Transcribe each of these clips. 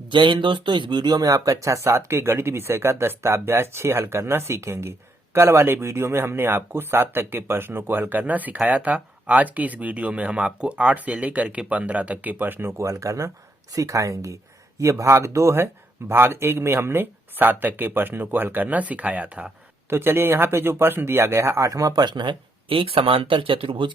जय हिंद दोस्तों। इस वीडियो में आप कक्षा 7 के गणित विषय का दस्तावेज 6 हल करना सीखेंगे। कल वाले वीडियो में हमने आपको 7 तक के प्रश्नों को हल करना सिखाया था। आज के इस वीडियो में हम आपको 8 से लेकर के 15 तक के प्रश्नों को हल करना सिखाएंगे। ये भाग 2 है। भाग 1 में हमने 7 तक के प्रश्नों को हल करना सिखाया था। तो चलिए यहाँ पे जो प्रश्न दिया गया है, 8वां प्रश्न है। एक समांतर चतुर्भुज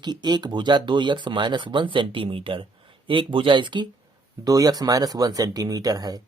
की एक भुजा 2x-1 सेंटीमीटर, एक भुजा इसकी 2x-1 सेंटीमीटर है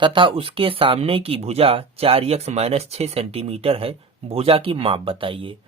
तथा उसके सामने की भुजा 4x-6 सेंटीमीटर है। भुजा की माप बताइए।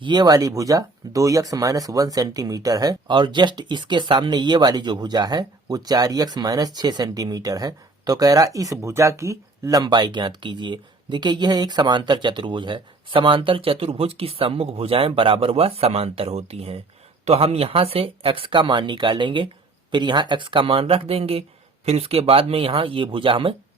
ये वाली भुजा 2x-1 सेंटीमीटर है और जस्ट इसके सामने ये वाली जो भुजा है वो 4x-6 सेंटीमीटर है। तो कह रहा इस भुजा की लंबाई ज्ञात कीजिए। देखिए यह एक समांतर चतुर्भुज है। समांतर चतुर्भुज की सम्मुख भुजाएं बराबर व समांतर होती हैं। तो हम यहाँ से x का मान निकालेंगे, फिर यहाँ x का मान रख देंगे, फिर उसके बाद में यहाँ ये भुजा हमें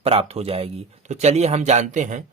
प्राप्त हो जाएगी। तो चलिए हम जानते हैं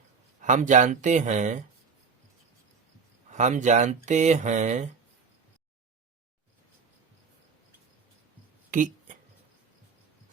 कि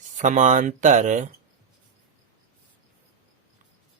समांतर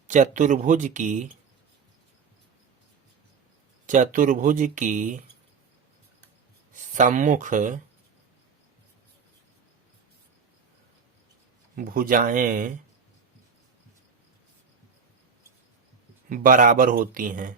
चतुर्भुज की सम्मुख भुजाएं बराबर होती हैं।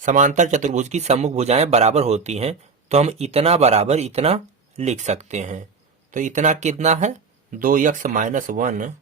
समांतर चतुर्भुज की सम्मुख भुजाएं बराबर होती हैं। तो हम इतना बराबर इतना लिख सकते हैं। तो इतना कितना है? 2x-1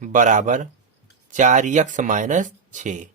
बराबर 4x-6।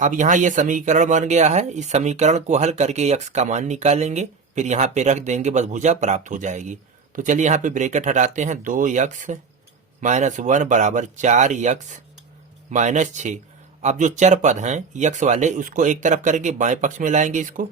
अब यहाँ ये समीकरण बन गया है। इस समीकरण को हल करके x का मान निकालेंगे, फिर यहाँ पे रख देंगे, बस भुजा प्राप्त हो जाएगी। तो चलिए यहाँ पे ब्रैकेट हटाते हैं। 2x-1 बराबर 4x-6। अब जो चर पद हैं यक्स वाले, उसको एक तरफ करेंगे, बाएं पक्ष में लाएंगे इसको।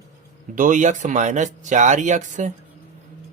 2x-4x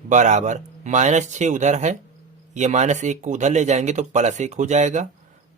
बराबर -6 उधर है, ये -1 को उधर ले जाएंगे तो +1 हो जाएगा।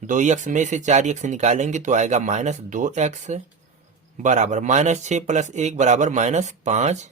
2x में से 4x निकालेंगे तो आएगा -2x बराबर -6 + 1 बराबर -5।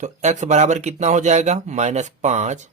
तो x बराबर कितना हो जाएगा? -5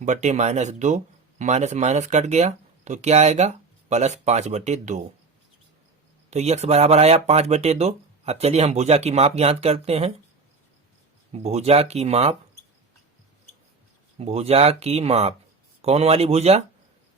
बटे -2, माइनस माइनस कट गया तो क्या आएगा? +5/2। तो x बराबर आया 5/2। अब चलिए हम भुजा की माप ज्ञात करते हैं। भुजा की माप कौन वाली भुजा?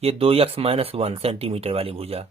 ये 2x-1 सेंटीमीटर वाली भुजा।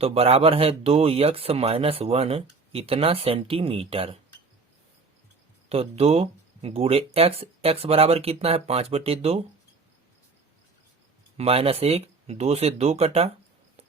तो बराबर है 2x-1 इतना सेंटीमीटर। तो 2 गुणे x बराबर कितना है? 5/2 -1, 2 से 2 कटा,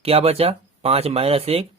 क्या बचा? 5 - 1,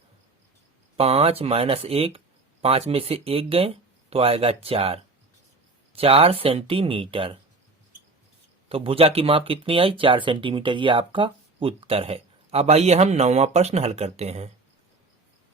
5 - 1, 5 में से 1 गए तो आएगा 4 सेंटीमीटर। तो भुजा की माप कितनी आई? 4 सेंटीमीटर। ये आपका उत्तर है। अब आइए हम 9वां प्रश्न हल करते हैं।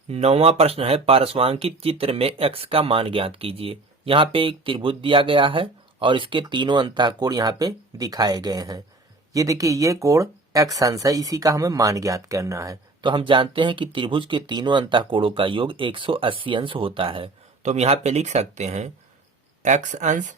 9वां प्रश्न है, पार्श्वांकित चित्र में x का मान ज्ञात कीजिए। यहाँ पे एक त्रिभुज दिया गया है और इसके तीनों अंतःकोण यहाँ पे दिखाए गए हैं। ये देखिए, ये कोण x अंश है, इसी का हमें मान ज्ञात करना है। तो हम जानते हैं कि त्रिभुज के तीनों अंतःकोणों का योग 180 अंश होता है। तो हम यहाँ पे लिख सकते हैं x अंश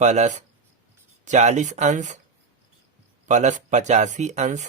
प्लस 40 अंश प्लस 85 अंश।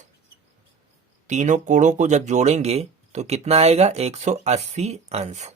तीनों कोणों को जब जोड़ेंगे तो कितना आएगा? 180 अंश।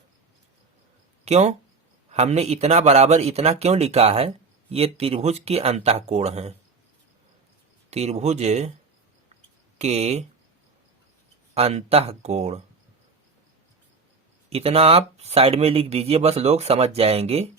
क्यों हमने इतना बराबर इतना क्यों लिखा है? ये त्रिभुज के अंतःकोण हैं। त्रिभुज के अंतःकोण इतना आप साइड में लिख दीजिए, बस लोग समझ जाएंगे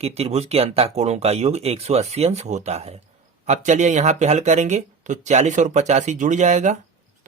कि त्रिभुज के अंतःकोणों का योग 180 अंश होता है। अब चलिए यहाँ पे हल करेंगे तो 40 और 85 जुड़ जाएगा।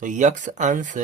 तो x अंश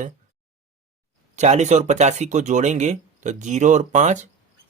40 और 85 को जोड़ेंगे तो 0 और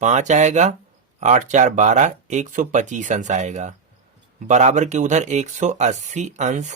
5 आएगा, 8 4 12, 125 अंश आएगा। बराबर के उधर 180 अंश,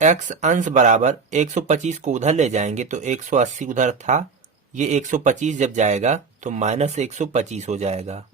x अंश बराबर 125 को उधर ले जाएंगे तो 180 उधर था, ये 125 जब जाएगा तो -125 हो जाएगा।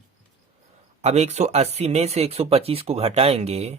अब 180 में से 125 को घटाएंगे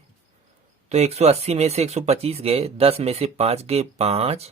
तो 180 में से 125 गए, 10 में से 5 गए 5,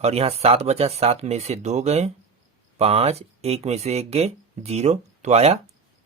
और यहाँ 7 बचा, 7 में से 2 गए 5, 1 में से 1 गए 0, तो आया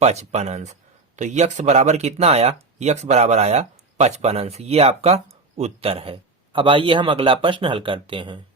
55 अंश। तो यक्स बराबर कितना आया? यक्स बराबर आया 55 अंश। ये आपका उत्तर है। अब आइए हम अगला प्रश्न हल करते हैं।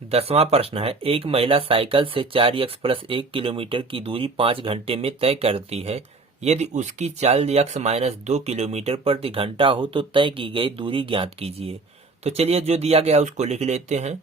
10वां प्रश्न है, एक महिला साइकिल से 4x प्लस 1 किलोमीटर की दूरी 5 घंटे में तय करती है। यदि उसकी चाल x माइनस 2 किलोमीटर प्रति घंटा हो तो तय की गई दूरी ज्ञात कीजिए। तो चलिए जो दिया गया उसको लिख लेते हैं।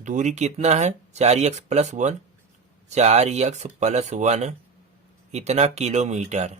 दूरी कितना है? 4x प्लस 1, 4x प्लस 1 इतना किलोमीटर।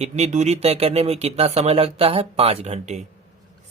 इतनी दूरी तय करने में कितना समय लगता है? 5 घंटे।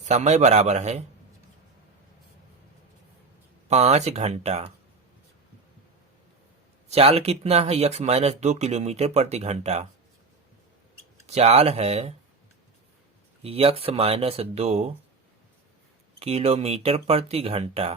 समय बराबर है 5 घंटा। चाल कितना है? x माइनस 2 किलोमीटर प्रति घंटा। चाल है x माइनस 2 किलोमीटर प्रति घंटा।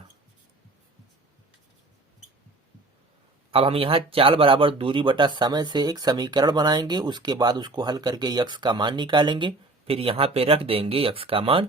अब हम यहाँ चाल बराबर दूरी बटा समय से एक समीकरण बनाएंगे। उसके बाद उसको हल करके x का मान निकालेंगे, फिर यहाँ पे रख देंगे x का मान,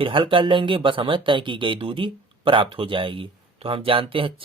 फिर हल कर लेंगे। बस हमें तय की गई दूरी प्राप्त हो जाएगी। तो हम जानते हैं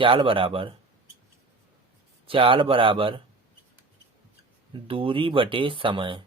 चाल बराबर दूरी बटे समय।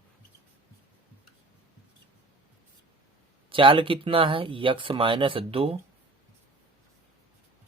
चाल कितना है? x माइनस 2,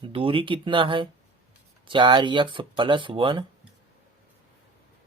दूरी कितना है? 4x प्लस 1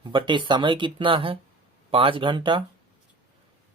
बटे समय कितना है? 5 घंटा।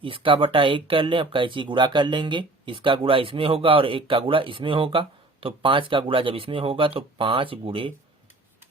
इसका बटा 1 कर लें। अब कैंची गुणा कर लेंगे। इसका गुणा इसमें होगा और 1 का गुणा इसमें होगा। तो 5 का गुणा जब इसमें होगा तो 5 गुणे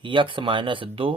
x माइनस 2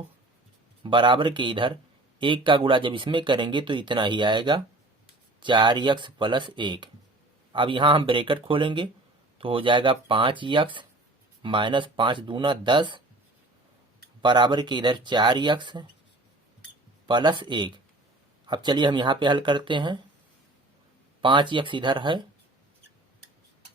बराबर के इधर 1 का गुणा जब इसमें करेंगे तो इतना ही आएगा 4x प्लस 1। अब यहाँ हम ब्रैकेट खोलेंगे तो हो जाएगा 5x माइनस 5 दूना 10 बराबर के इधर 4x प्लस 1। अब चलिए हम यहाँ पे हल करते हैं। 5x इधर है,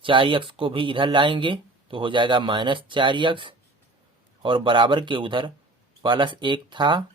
4x को भी इधर लाएंगे तो हो जाएगा माइनस 4x और बराबर के उधर प्लस 1 था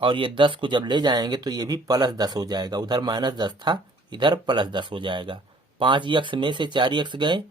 और ये 10 को जब ले जाएंगे तो ये भी प्लस 10 हो जाएगा। उधर माइनस 10 था, इधर प्लस 10 हो जाएगा। 5x में से 4x गए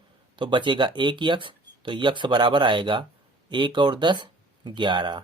तो बचेगा 1x। तो x बराबर आएगा 1 और 10 11।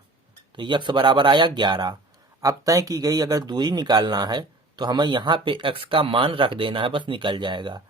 तो x बराबर आया 11। अब तय की गई अगर दूरी निकालना है तो हमें यहाँ पे x का मान रख देना है, बस निकल जाएगा।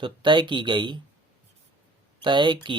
तो तय की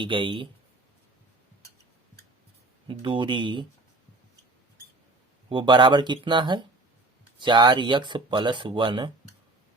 गई दूरी वो बराबर कितना है? 4x प्लस 1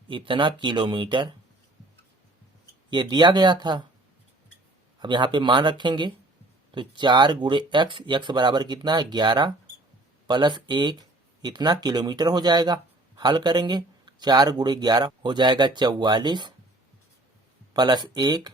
इतना किलोमीटर ये दिया गया था। अब यहाँ पे मान रखेंगे तो 4 गुणे x बराबर कितना है? 11 प्लस 1 इतना किलोमीटर हो जाएगा। हल करेंगे 4 गुणे 11 हो जाएगा 44 प्लस 1,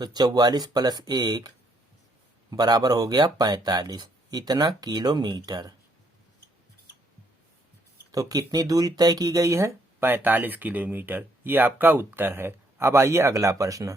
तो 44 प्लस 1 बराबर हो गया 45 इतना किलोमीटर। तो कितनी दूरी तय की गई है? 45 किलोमीटर। ये आपका उत्तर है। अब आइए अगला प्रश्न।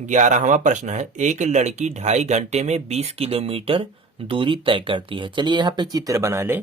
11वां प्रश्न है, एक लड़की 2.5 घंटे में 20 किलोमीटर दूरी तय करती है। चलिए यहाँ पे चित्र बना ले।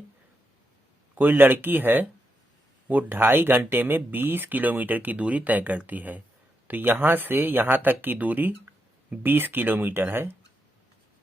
कोई लड़की है, वो 2.5 घंटे में 20 किलोमीटर की दूरी तय करती है। तो यहाँ से यहाँ तक की दूरी 20 किलोमीटर है।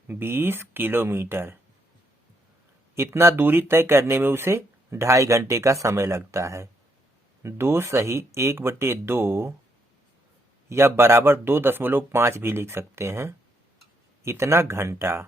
20 किलोमीटर इतना दूरी तय करने में उसे 2.5 घंटे का समय लगता है। 2 सही 1/2 या बराबर 2.5 भी लिख सकते हैं। इतना घंटा,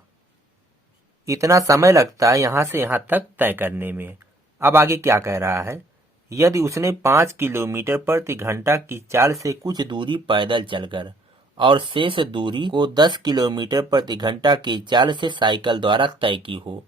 इतना समय लगता है यहाँ से यहाँ तक तय करने में। अब आगे क्या कह रहा है? यदि उसने 5 किलोमीटर प्रति घंटा की चाल से कुछ दूरी पैदल चलकर और शेष दूरी को 10 किलोमीटर प्रति घंटा की चाल से साइकिल द्वारा तय की हो,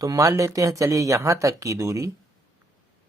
तो मान लेते हैं चलिए यहाँ तक की दूरी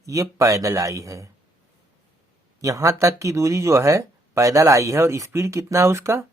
ये पैदल आई है। यहाँ तक की दूरी जो है पैदल आई है और स्पीड कितना है उसका?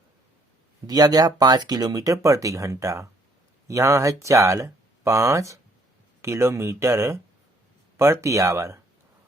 दिया गया है 5 किलोमीटर प्रति घंटा। यहाँ है चाल 5 किलोमीटर प्रति आवर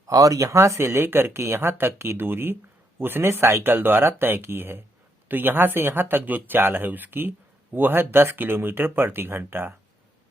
और यहाँ से लेकर के यहाँ तक की दूरी उसने साइकिल द्वारा तय की है। तो यहाँ से यहाँ तक जो चाल है उसकी वो है 10 किलोमीटर प्रति घंटा,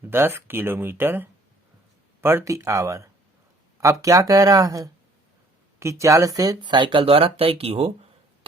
10 किलोमीटर प्रति आवर। अब क्या कह रहा है कि चाल से साइकिल द्वारा तय की हो,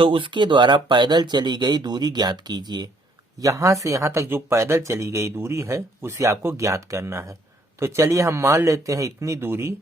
तो उसके द्वारा पैदल चली गई दूरी ज्ञात कीजिए। यहाँ से यहाँ तक जो पैदल चली गई दूरी है उसे आपको ज्ञात करना है। तो चलिए हम मान लेते हैं इतनी दूरी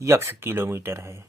x किलोमीटर है,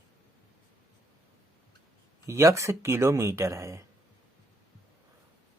x किलोमीटर है।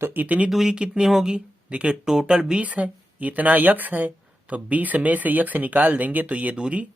तो इतनी दूरी कितनी होगी? देखिए टोटल 20 है, इतना x है, तो 20 में से x निकाल देंगे तो ये दूरी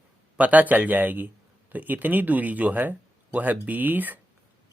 पता चल जाएगी। तो इतनी दूरी जो है वो है 20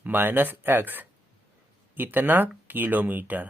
माइनस x, इतना किलोमीटर।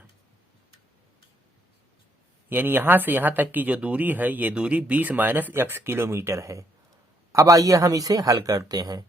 यानी यहाँ से यहाँ तक की जो दूरी है ये दूरी 20 माइनस x किलोमीटर है। अब आइए हम इसे हल करते हैं।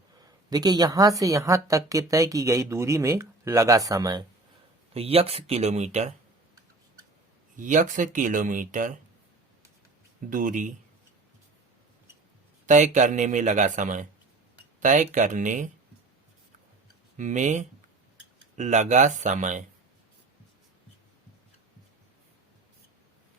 देखिए यहाँ से यहाँ तक के तय की गई दूरी में लगा समय, तो x किलोमीटर दूरी तय करने में लगा समय, तय करने में लगा समय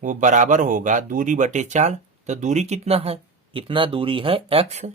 वो बराबर होगा दूरी बटे चाल। तो दूरी कितना है? इतना दूरी है x,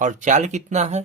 और चाल कितना है?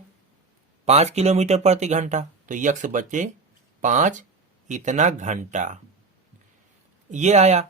5 किलोमीटर प्रति घंटा। तो x बचे 5, इतना घंटा ये आया।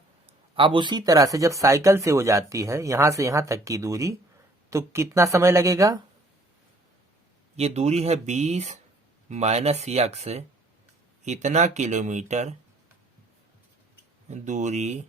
अब उसी तरह से जब साइकिल से हो जाती है यहां से यहां तक की दूरी, तो कितना समय लगेगा? ये दूरी है 20 माइनस x, इतना किलोमीटर दूरी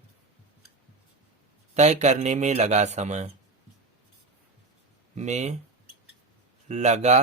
तय करने में लगा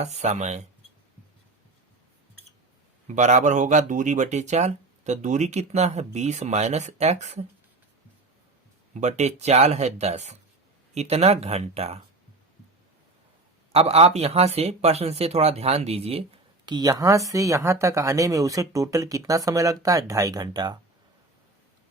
समय बराबर होगा दूरी बटे चाल। तो दूरी कितना है? 20 माइनस x बटे चाल है 10, इतना घंटा। अब आप यहां से प्रश्न से थोड़ा ध्यान दीजिए कि यहां से यहां तक आने में उसे टोटल कितना समय लगता है? 2.5 घंटा।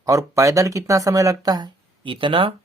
और पैदल कितना समय लगता है? इतना।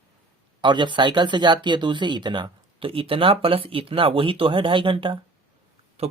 और जब साइकिल से जाती है तो उसे इतना। तो इतना प्लस इतना वही तो है 2.5 घंटा। तो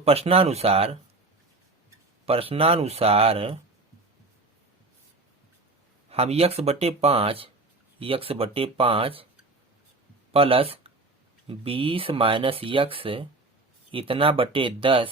प्रश्नानुसार हम x बटे 5 प्लस 20 माइनस x इतना बटे 10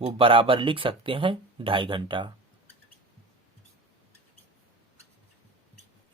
वो बराबर लिख सकते हैं 2.5 घंटा।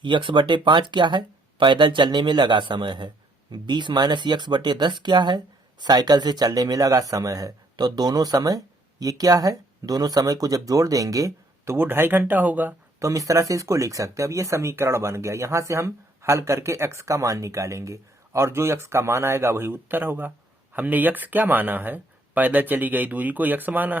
x बटे 5 क्या है? पैदल चलने में लगा समय है। 20 माइनस x बटे 10 क्या है? साइकिल से चलने में लगा समय है। तो दोनों समय ये क्या है? दोनों समय को जब जोड़ देंगे तो वो 2.5 घंटा होगा। तो हम इस तरह से इसको लिख सकते हैं। अब ये समीकरण बन गया। यहाँ से हम हल करके x का मान निकालेंगे और जो x का मान आएगा वही उत्तर होगा। हमने x क्या माना है? पैदल चली गई दूरी को x माना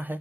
है।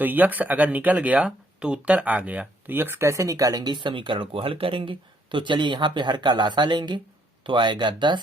तो x अगर निकल गया तो उत्तर आ गया। तो x कैसे निकालेंगे? इस समीकरण को हल करेंगे। तो चलिए यहाँ पे हर का लासा लेंगे तो आएगा 10,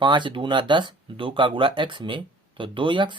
5 दूना 10, 2 का गुणा x में तो 2x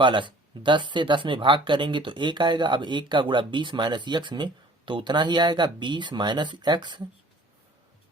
प्लस 10 से 10 में भाग करेंगे तो 1 आएगा। अब 1 का गुणा 20 माइनस x में तो उतना ही आएगा 20 माइनस x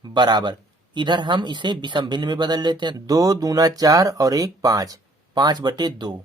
बराबर। इधर हम इसे विषम भिन्न में बदल लेते हैं। 2 दूना 4 और 1 5, 5 बटे 2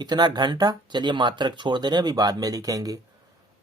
इतना घंटा। चलिए मात्रक छोड़ दे रहे हैं, अभी बाद में लिखेंगे।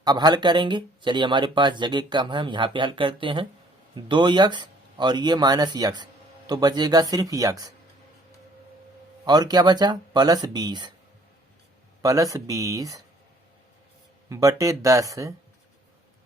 अब हल करेंगे। चलिए हमारे पास जगह कम है, हम यहाँ पे हल करते हैं। 2x और ये माइनस x तो बचेगा सिर्फ x, और क्या बचा? प्लस 20 बटे 10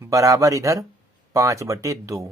बराबर इधर 5 बटे 2।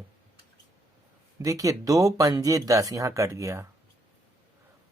देखिए 2 पंजे 10 यहाँ कट गया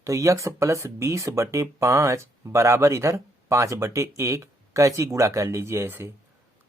तो x प्लस 20 बटे 5 बराबर इधर 5 बटे 1। कैची गुणा कर लीजिए ऐसे।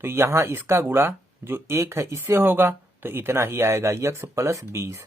तो यहाँ इसका गुणा जो 1 है इससे होगा तो इतना ही आएगा x प्लस 20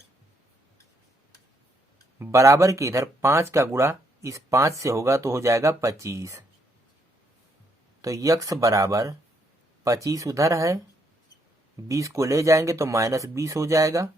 बराबर के इधर 5 का गुणा इस 5 से होगा तो हो जाएगा 25। तो x बराबर 25 उधर है, 20 को ले जाएंगे तो माइनस 20 हो जाएगा।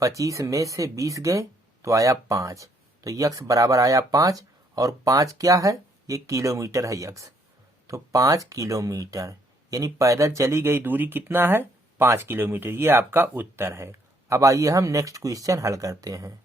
25 में से 20 गए तो आया 5। तो x बराबर आया 5 और 5 क्या है? ये किलोमीटर है x। तो 5 किलोमीटर यानी पैदल चली गई दूरी कितना है? 5 किलोमीटर। ये आपका उत्तर है। अब आइए हम नेक्स्ट क्वेश्चन हल करते हैं।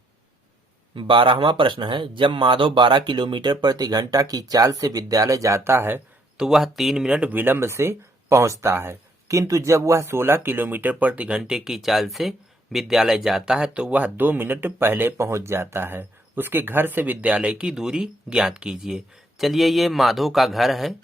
12वां प्रश्न है, जब माधव 12 किलोमीटर प्रति घंटा की चाल से विद्यालय जाता है तो वह 3 मिनट विलंब से पहुंचता है, किंतु जब वह 16 किलोमीटर प्रति घंटे की चाल से विद्यालय जाता है तो वह 2 मिनट पहले पहुंच जाता है। उसके घर से विद्यालय की दूरी ज्ञात कीजिए। चलिए, ये माधव का घर है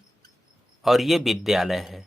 और ये विद्यालय है,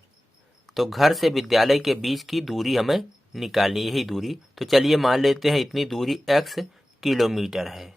तो घर से विद्यालय के बीच की दूरी हमें निकालनी, यही दूरी। तो चलिए मान लेते हैं इतनी दूरी x किलोमीटर है।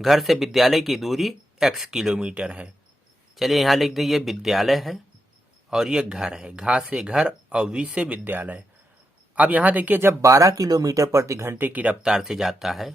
घर से विद्यालय की दूरी x किलोमीटर है। चलिए यहाँ लिख दें, ये विद्यालय है और ये घर है। घा से घर और वी से विद्यालय। अब यहाँ देखिए, जब 12 किलोमीटर प्रति घंटे की रफ्तार से जाता है,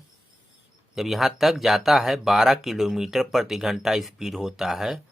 जब यहाँ तक जाता है 12 किलोमीटर प्रति घंटा स्पीड होता है,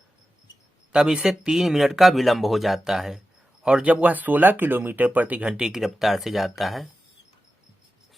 तब इसे 3 मिनट का विलंब हो जाता है। और जब वह 16 किलोमीटर प्रति घंटे की रफ्तार से जाता है,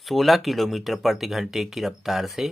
16 किलोमीटर प्रति घंटे की रफ्तार से,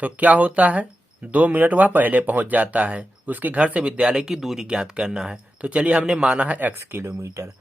तो क्या होता है, 2 मिनट वह पहले पहुंच जाता है। उसके घर से विद्यालय की दूरी ज्ञात करना है। तो चलिए हमने माना है x किलोमीटर।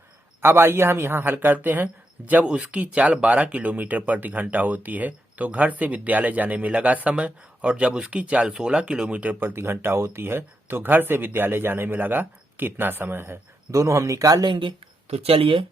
अब आइए हम यहाँ हल करते हैं। जब उसकी चाल 12 किलोमीटर प्रति घंटा होती है तो घर से विद्यालय जाने में लगा समय, और जब उसकी चाल 16 किलोमीटर प्रति घंटा होती है तो घर से विद्यालय जाने में लगा कितना समय है, दोनों हम निकाल लेंगे। तो चलिए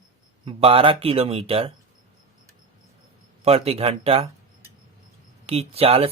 12 किलोमीटर प्रति घंटा की चाल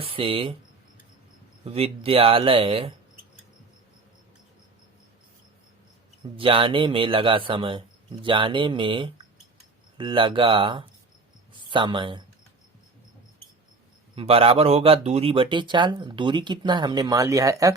से विद्यालय जाने में लगा समय बराबर होगा दूरी बटे चाल। दूरी कितना है, हमने मान लिया है x,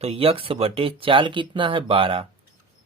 तो x बटे चाल कितना है 12,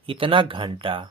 इतना घंटा।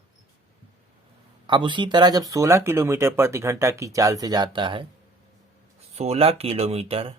अब उसी तरह जब 16 किलोमीटर प्रति घंटा की चाल से जाता है, 16 किलोमीटर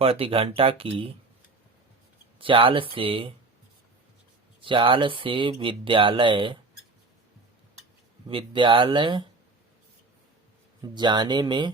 प्रति घंटा की चाल से विद्यालय जाने में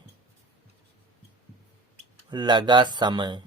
लगा समय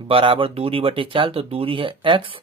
बराबर दूरी बटे चाल। तो दूरी है x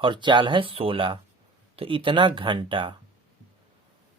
और चाल है 16, तो इतना घंटा।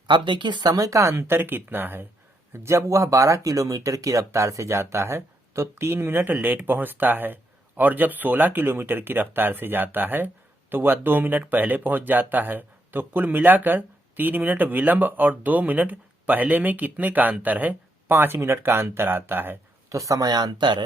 अब देखिए समय का अंतर कितना है। जब वह 12 किलोमीटर की रफ्तार से जाता है तो 3 मिनट लेट पहुंचता है, और जब 16 किलोमीटर की रफ्तार से जाता है तो वह 2 मिनट पहले पहुंच जाता है। तो कुल मिलाकर 3 मिनट विलंब और 2 मिनट पहले में कितने का अंतर है, 5 मिनट का अंतर आता है। तो समयांतर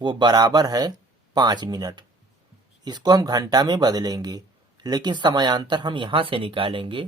वो बराबर है 5 मिनट। इसको हम घंटा में बदलेंगे, लेकिन समयांतर हम यहाँ से निकालेंगे।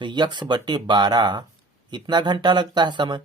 तो x बटे 12 इतना घंटा लगता है समय,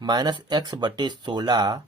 माइनस x बटे 16,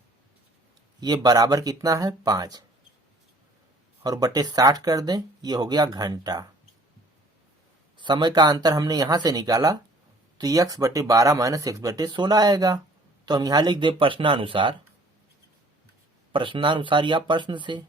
ये बराबर कितना है 5, और बटे 60 कर दें, ये हो गया घंटा। समय का अंतर हमने यहाँ से निकाला, तो x बटे 12 माइनस x बटे 16 आएगा। तो हम यहाँ लिख दें प्रश्नानुसार या प्रश्न से।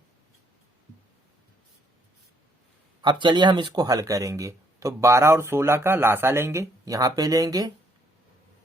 अब चलिए हम इसको हल करेंगे। तो 12 और 16 का लासा लेंगे, यहाँ पे लेंगे।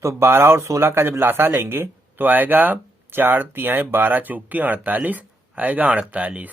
तो 12 और 16 का जब लासा लेंगे तो आएगा 4 तिहाई 12 चौके 48, आएगा 48।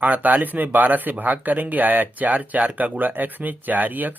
48 में 12 से भाग करेंगे, आया 4, 4 का गुणा x में 4x,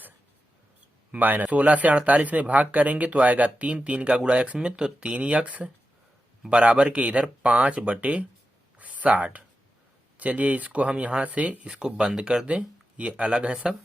माइनस 16 से 48 में भाग करेंगे तो आएगा 3, 3 का गुणा x में तो 3x, बराबर के इधर 5 बटे 60। चलिए इसको हम यहाँ से इसको बंद कर दें, ये अलग है सब।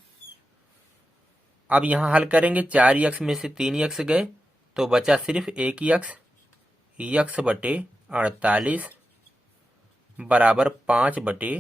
अब यहाँ हल करेंगे, 4x में से 3x गए तो बचा सिर्फ 1x, x बटे 48 बराबर 5 बटे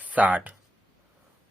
60।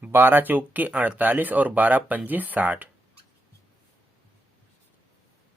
12 चौके 48 और 12 पंजे 60,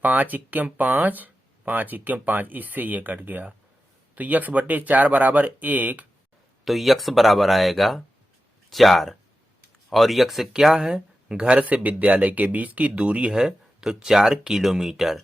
5 इक्कम 5, 5 इक्कम 5, इससे ये कट गया। तो x बटे 4 बराबर 1, तो x बराबर आएगा 4। और x क्या है, घर से विद्यालय के बीच की दूरी है, तो 4 किलोमीटर।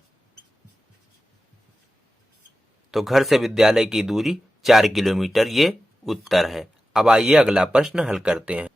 तो घर से विद्यालय की दूरी 4 किलोमीटर, ये उत्तर है। अब आइए अगला प्रश्न हल करते हैं।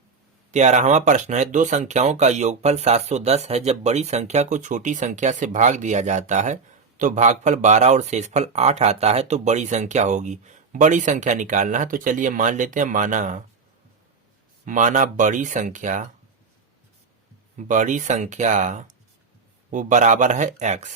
13वां प्रश्न है, दो संख्याओं का योगफल 710 है। जब बड़ी संख्या को छोटी संख्या से भाग दिया जाता है तो भागफल 12 और शेषफल 8 आता है, तो बड़ी संख्या होगी। बड़ी संख्या निकालना है। तो चलिए मान लेते हैं, माना बड़ी संख्या वो बराबर है x।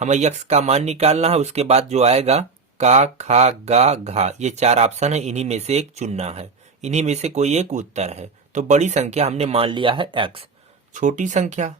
हमें x का मान निकालना है, उसके बाद जो आएगा का, खा, गा, घा, ये 4 ऑप्शन है, इन्हीं में से एक चुनना है, इन्हीं में से कोई एक उत्तर है। तो बड़ी संख्या हमने मान लिया है x। छोटी संख्या,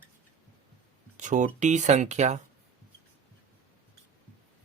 छोटी संख्या,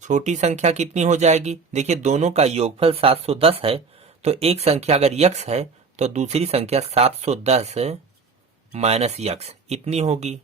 छोटी संख्या कितनी हो जाएगी? देखिए दोनों का योगफल 710 है, तो एक संख्या अगर x है तो दूसरी संख्या 710 माइनस x इतनी होगी।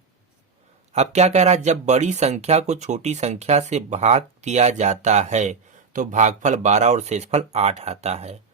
अब क्या कह रहा है, जब बड़ी संख्या को छोटी संख्या से भाग दिया जाता है तो भागफल 12 और शेषफल 8 आता है।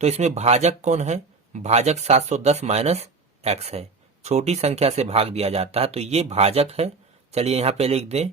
तो इसमें भाजक कौन है? भाजक 710 माइनस x है। छोटी संख्या से भाग दिया जाता है तो ये भाजक है। चलिए यहाँ पे लिख दें,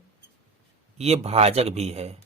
ये भाजक भी है।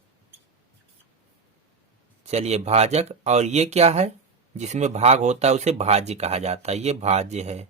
चलिए भाजक, और ये क्या है? जिसमें भाग होता है उसे भाज्य कहा जाता है, ये भाज्य है।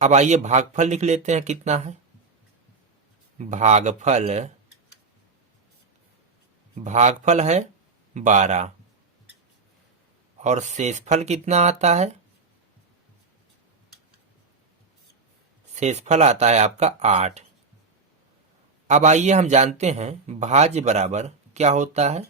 अब आइए भागफल लिख लेते हैं, कितना है? भागफल, भागफल है 12 और शेषफल कितना आता है? शेषफल आता है आपका 8। अब आइए हम जानते हैं भाज्य बराबर क्या होता है?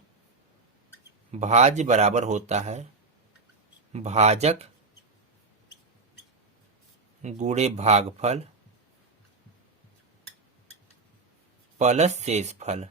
भाज्य बराबर होता है भाजक गुणे भागफल प्लस शेषफल।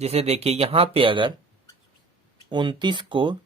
जैसे देखिए यहाँ पे अगर 29 को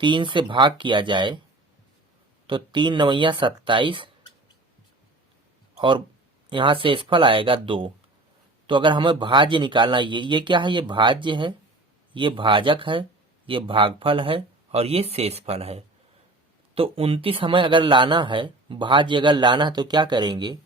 3 से भाग किया जाए तो 3 नवैया 27 और यहाँ शेषफल आएगा 2। तो अगर हमें भाज्य निकालना, ये क्या है? ये भाज्य है, ये भाजक है, ये भागफल है और ये शेषफल है। तो 29 हमें अगर लाना है, भाज्य अगर लाना है तो क्या करेंगे?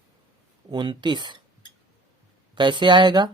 29 कैसे आएगा?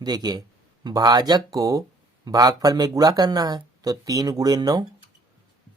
देखिए भाजक को भागफल में गुणा करना है तो 3 गुणे 9,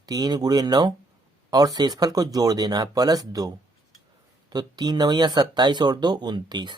3 गुणे 9 और शेषफल को जोड़ देना है प्लस 2। तो 3 नवैया 27 और 2 29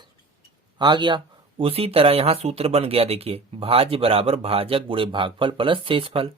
आ गया। उसी तरह यहाँ सूत्र बन गया, देखिए भाज्य बराबर भाजक गुणे भागफल प्लस शेषफल।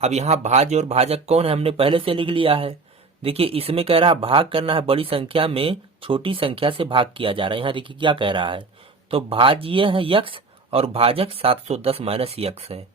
अब यहाँ भाज्य और भाजक कौन है हमने पहले से लिख लिया है। देखिए इसमें कह रहा है भाग करना है, बड़ी संख्या में छोटी संख्या से भाग किया जा रहा है। यहाँ देखिए क्या कह रहा है, तो भाज्य ये है यक्स और भाजक 710 माइनस यक्स है।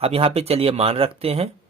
अब यहाँ पे चलिए मान रखते हैं,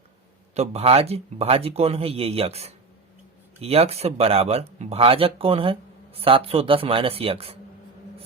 तो भाज्य कौन है? ये यक्स, यक्स बराबर भाजक कौन है? 710 माइनस यक्स,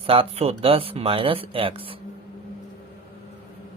710 माइनस एक्स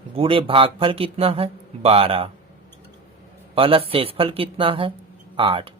गुणे भागफल कितना है? 12 प्लस शेषफल कितना है? 8।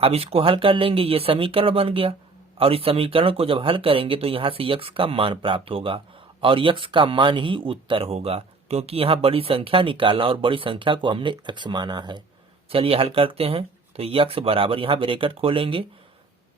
अब इसको हल कर लेंगे, ये समीकरण बन गया। और इस समीकरण को जब हल करेंगे तो यहाँ से यक्स का मान प्राप्त होगा और यक्स का मान ही उत्तर होगा, क्योंकि यहाँ बड़ी संख्या निकालना और बड़ी संख्या को हमने एक्स माना है। चलिए हल करते हैं। तो यक्स बराबर, यहाँ ब्रैकेट खोलेंगे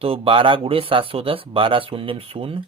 तो 12 गुणे 710, 12 शून्य में 0,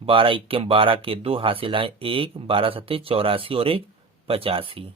12 इक्के 12 के 2 हासिल आए 1, 12 सत्ते 84 और 1 85,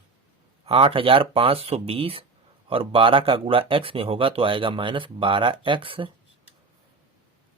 8520 और 12 का गुणा x में होगा तो आएगा माइनस 12x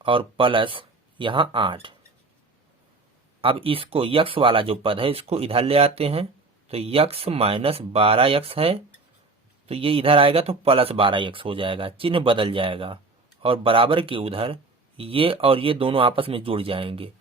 और प्लस यहाँ 8। अब इसको यक्स वाला जो पद है इसको इधर ले आते हैं, तो यक्स माइनस 12x है, तो ये इधर आएगा तो प्लस 12x हो जाएगा, चिन्ह बदल जाएगा और बराबर के उधर ये और ये दोनों आपस में जुड़ जाएंगे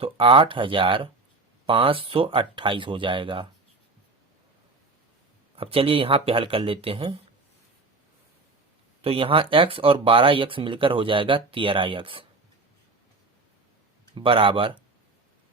तो 8528 हो जाएगा। अब चलिए यहाँ पे हल कर लेते हैं, तो यहाँ x और 12x मिलकर हो जाएगा 13x बराबर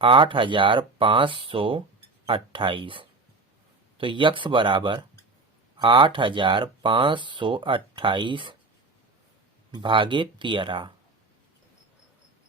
8528। तो x बराबर 8528 भागे 13।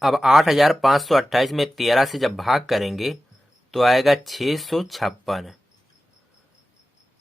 अब 8528 में 13 से जब भाग करेंगे तो आएगा 656।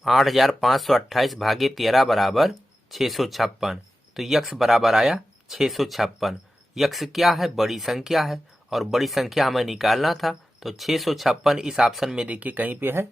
8528 भागे 13 बराबर 656। तो यक्स बराबर आया 656। यक्स क्या है? बड़ी संख्या है और बड़ी संख्या हमें निकालना था, तो 656 इस ऑप्शन में देखिए कहीं पे है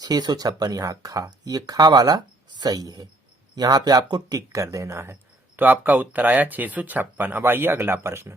656, यहाँ खा, ये खा वाला सही है, यहाँ पे आपको टिक कर देना है। तो आपका उत्तर आया 656। अब आइए अगला प्रश्न,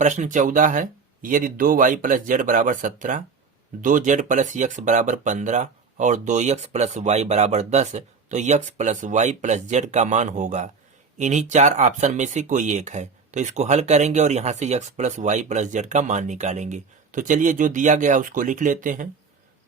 प्रश्न 14 है, यदि 2y प्लस जेड बराबर 17, 2z प्लस यक्स बराबर 15 और 2x प्लस वाई बराबर 10 तो x plus y plus z का मान होगा। इन्हीं 4 ऑप्शन में से कोई एक है। तो इसको हल करेंगे और यहाँ से x plus y plus z का मान निकालेंगे। तो चलिए जो दिया गया है उसको लिख लेते हैं।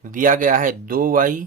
दिया गया है 2y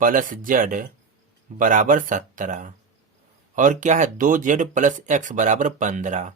प्लस जेड बराबर 17 और क्या है 2z प्लस x बराबर 15।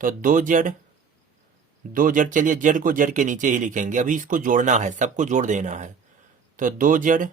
तो 2z चलिए जेड को जेड के नीचे ही लिखेंगे, अभी इसको जोड़ना है, सबको जोड़ देना है। तो 2z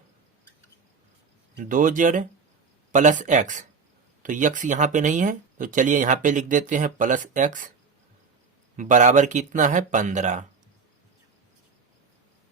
प्लस x, तो x यहाँ पे नहीं है तो चलिए यहाँ पे लिख देते हैं प्लस x बराबर कितना है 15।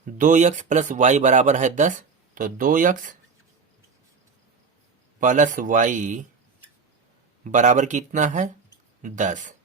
2x प्लस y बराबर है 10, तो 2x प्लस y बराबर कितना है 10।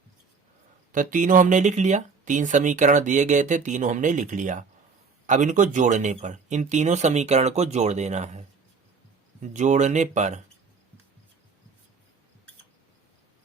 तो तीनों हमने लिख लिया, 3 समीकरण दिए गए थे, तीनों हमने लिख लिया। अब इनको जोड़ने पर इन तीनों समीकरण को जोड़ देना है। जोड़ने पर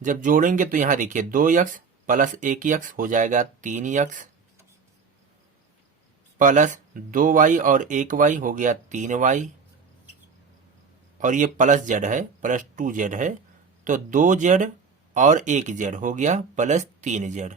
जब जोड़ेंगे तो यहां देखिए 2x प्लस 1x हो जाएगा 3x प्लस 2y और 1y हो गया 3y और ये प्लस z है प्लस 2z है, तो 2z और 1z हो गया प्लस 3z।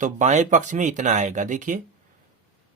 तो बाएं पक्ष में इतना आएगा, देखिए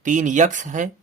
3x है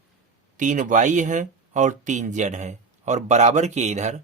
3y है और 3z है और बराबर के इधर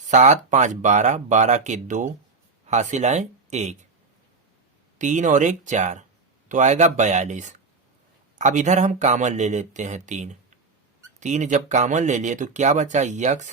7 5 12, 12 के 2 हासिल आए 1, 3 और 1 4, तो आएगा 42। अब इधर हम कॉमन ले लेते हैं 3 जब कॉमन ले लिए तो क्या बचा x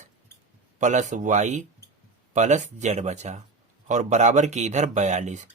plus y plus z बचा और बराबर के इधर 42।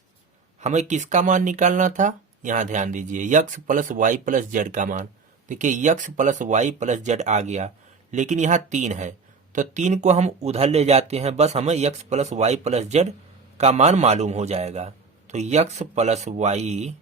हमें किसका मान निकालना था, यहाँ ध्यान दीजिए x plus y plus z का मान। देखिए x plus y plus z आ गया, लेकिन यहाँ 3 है तो 3 को हम उधर ले जाते हैं, बस हमें x plus y plus z का मान मालूम हो जाएगा। तो x plus y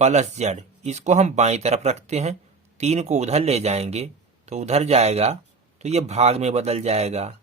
plus z इसको हम बाईं तरफ रखते हैं, 3 को उधर ले जाएंगे तो उधर जाएगा तो ये भाग में बदल जाएगा।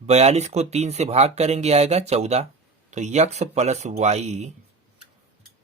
42 को 3 से भाग करेंगे आएगा 14। तो x plus y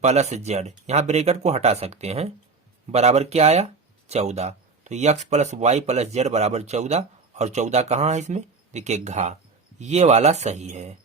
plus z, यहाँ ब्रैकेट को हटा सकते हैं, बराबर क्या आया 14। तो x plus y plus z बराबर 14 और 14 कहाँ है इसमें, देखिए घा, ये वाला सही है।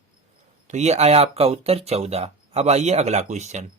तो ये आया आपका उत्तर 14। अब आइए अगला क्वेश्चन,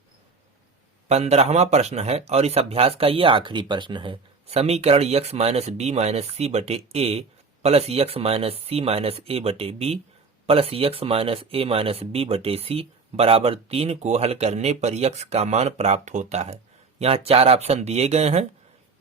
15वां प्रश्न है और इस अभ्यास का ये आखिरी प्रश्न है। समीकरण x माइनस बी माइनस सी बटे ए प्लस x माइनस सी माइनस ए बटे बी प्लस x माइनस ए माइनस बी बटे सी बराबर 3 को हल करने पर x का मान प्राप्त होता है। यहाँ 4 ऑप्शन दिए गए हैं,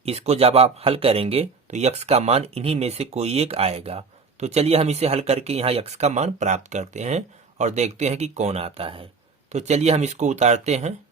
इसको जब आप हल करेंगे तो x का मान इन्हीं में से कोई एक आएगा। तो चलिए हम इसे हल करके यहाँ x का मान प्राप्त करते हैं और देखते हैं कि कौन आता है। तो चलिए हम इसको उतारते हैं,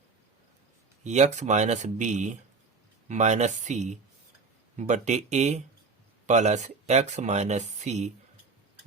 x माइनस बी माइनस सी बटे ए प्लस x माइनस सी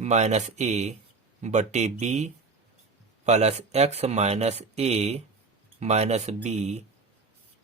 माइनस ए बटे बी प्लस x माइनस ए माइनस बी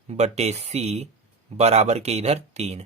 बटे सी बराबर के इधर 3।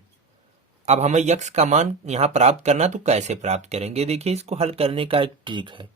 अब हमें x का मान यहाँ प्राप्त करना, तो कैसे प्राप्त करेंगे, देखिए इसको हल करने का एक ट्रिक है।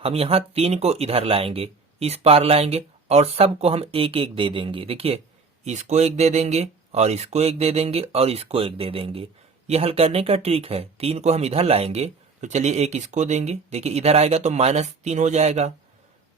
हम यहाँ 3 को इधर लाएंगे, इस पार लाएंगे और सबको हम एक एक दे देंगे। देखिए इसको एक दे देंगे और इसको एक दे देंगे और इसको एक दे देंगे, ये हल करने का ट्रिक है। 3 को हम इधर लाएंगे तो चलिए एक इसको देंगे, देखिए इधर आएगा तो -3 हो जाएगा।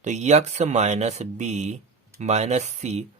तो x माइनस बी माइनस सी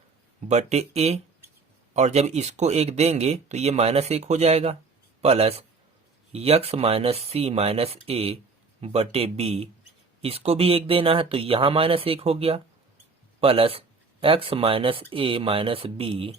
बटे ए, और जब इसको एक देंगे तो ये -1 हो जाएगा, प्लस x माइनस सी माइनस ए बटे बी, इसको भी एक देना है तो यहाँ -1 हो गया, प्लस x माइनस ए माइनस बी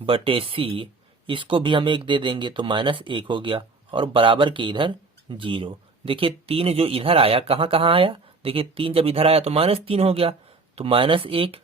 बटे सी, इसको भी हम एक दे देंगे तो -1 हो गया और बराबर के इधर 0। देखिए 3 जो इधर आया कहाँ कहाँ आया, देखिए 3 जब इधर आया तो -3 हो गया, तो -1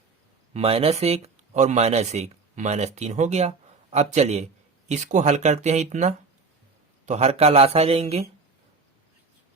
-1 और -1 -3 हो गया। अब चलिए इसको हल करते हैं, इतना तो हर का लासा लेंगे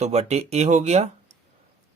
तो बटे ए हो गया,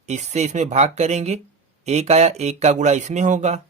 इससे इसमें भाग करेंगे, 1 आया 1 का गुणा इसमें होगा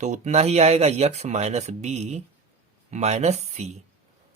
तो उतना ही आएगा x माइनस बी माइनस सी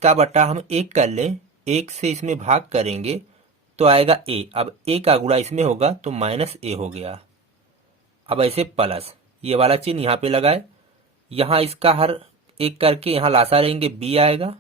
का बटा हम 1 कर लें, 1 से इसमें भाग करेंगे तो आएगा a, अब a का गुणा इसमें होगा तो -a हो गया। अब ऐसे प्लस ये वाला चिन्ह यहाँ पे लगाए, यहाँ इसका हर एक करके यहाँ लासा लेंगे b आएगा,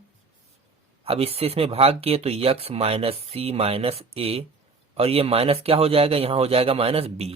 अब इससे इसमें भाग किए तो x माइनस सी माइनस ए और ये माइनस क्या हो जाएगा, यहाँ हो जाएगा -b।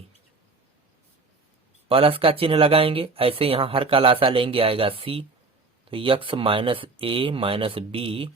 प्लस का चिन्ह लगाएंगे। ऐसे यहाँ हर का लासा लेंगे, आएगा सी, तो यक्स माइनस ए माइनस बी,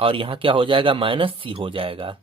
और यहाँ क्या हो जाएगा, माइनस सी हो जाएगा।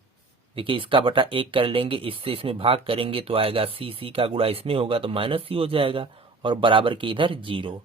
देखिए इसका बटा 1 कर लेंगे, इससे इसमें भाग करेंगे तो आएगा सी, सी का गुणा इसमें होगा तो माइनस सी हो जाएगा, और बराबर के इधर 0।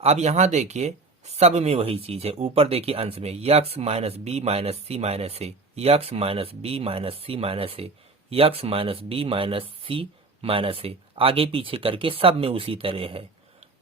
अब यहाँ देखिए सब में वही चीज है, ऊपर देखिए अंश में यक्स माइनस बी माइनस सी माइनस ए, यक्स माइनस बी माइनस सी माइनस ए, यक्स माइनस बी माइनस सी माइनस ए, आगे पीछे करके सब में उसी तरह है।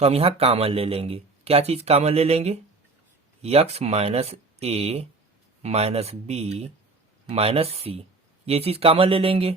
तो हम यहाँ कॉमन ले लेंगे, क्या चीज कॉमन ले लेंगे, यक्स माइनस ए माइनस बी माइनस सी, ये चीज कॉमन ले लेंगे।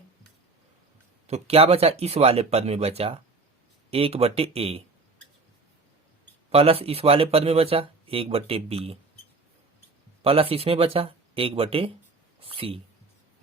तो क्या बचा, इस वाले पद में बचा 1/a, प्लस इस वाले पद में बचा 1/b, प्लस इसमें बचा 1/c,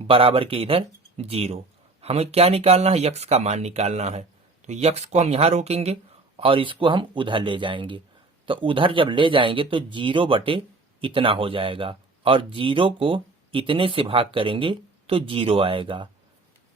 बराबर के इधर 0। हमें क्या निकालना है, यक्स का मान निकालना है। तो यक्स को हम यहाँ रोकेंगे और इसको हम उधर ले जाएंगे। तो उधर जब ले जाएंगे तो 0 इतना हो जाएगा, और 0 को इतने से भाग करेंगे तो 0 आएगा।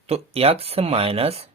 तो यक्स माइनस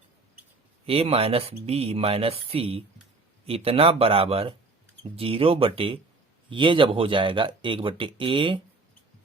ए माइनस बी माइनस सी इतना बराबर 0 ये जब हो जाएगा 1/a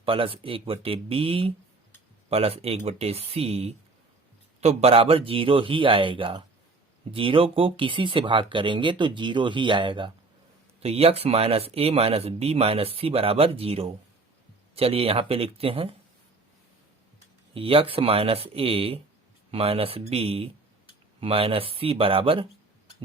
plus 1/b plus 1/c, तो बराबर 0 ही आएगा। 0 को किसी से भाग करेंगे तो 0 ही आएगा। तो यक्स माइनस ए माइनस बी माइनस सी बराबर 0। चलिए यहाँ पे लिखते हैं यक्स माइनस ए माइनस बी माइनस सी बराबर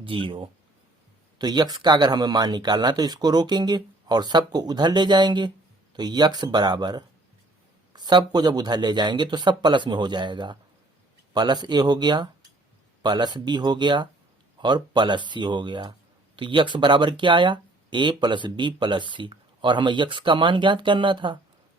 0। तो यक्स का अगर हमें मान निकालना तो इसको रोकेंगे और सबको उधर ले जाएंगे। तो यक्स बराबर, सबको जब उधर ले जाएंगे तो सब प्लस में हो जाएगा, प्लस ए हो गया, प्लस बी हो गया और प्लस सी हो गया। तो यक्स बराबर क्या आया, ए प्लस बी प्लस सी, और हमें यक्स का मान ज्ञात करना था।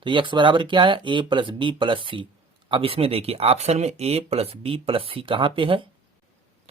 तो यक्स बराबर क्या आया, ए प्लस बी प्लस सी। अब इसमें देखिए ऑप्शन में ए प्लस बी प्लस सी कहाँ पे है,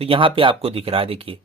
तो यहाँ पे आपको दिख रहा है, देखिए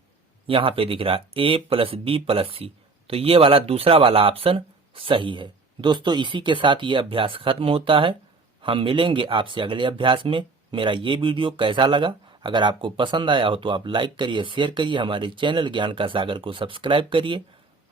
यहाँ पे दिख रहा है ए प्लस बी प्लस सी। तो ये वाला दूसरा वाला ऑप्शन सही है। दोस्तों इसी के साथ ये अभ्यास खत्म होता है। हम मिलेंगे आपसे अगले अभ्यास में। मेरा ये वीडियो कैसा लगा, अगर आपको पसंद आया हो तो आप लाइक करिए, शेयर करिए, हमारे चैनल ज्ञान का सागर को सब्सक्राइब करिए।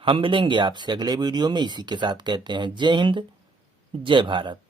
हम मिलेंगे आपसे अगले वीडियो में। इसी के साथ कहते हैं जय हिंद, जय भारत।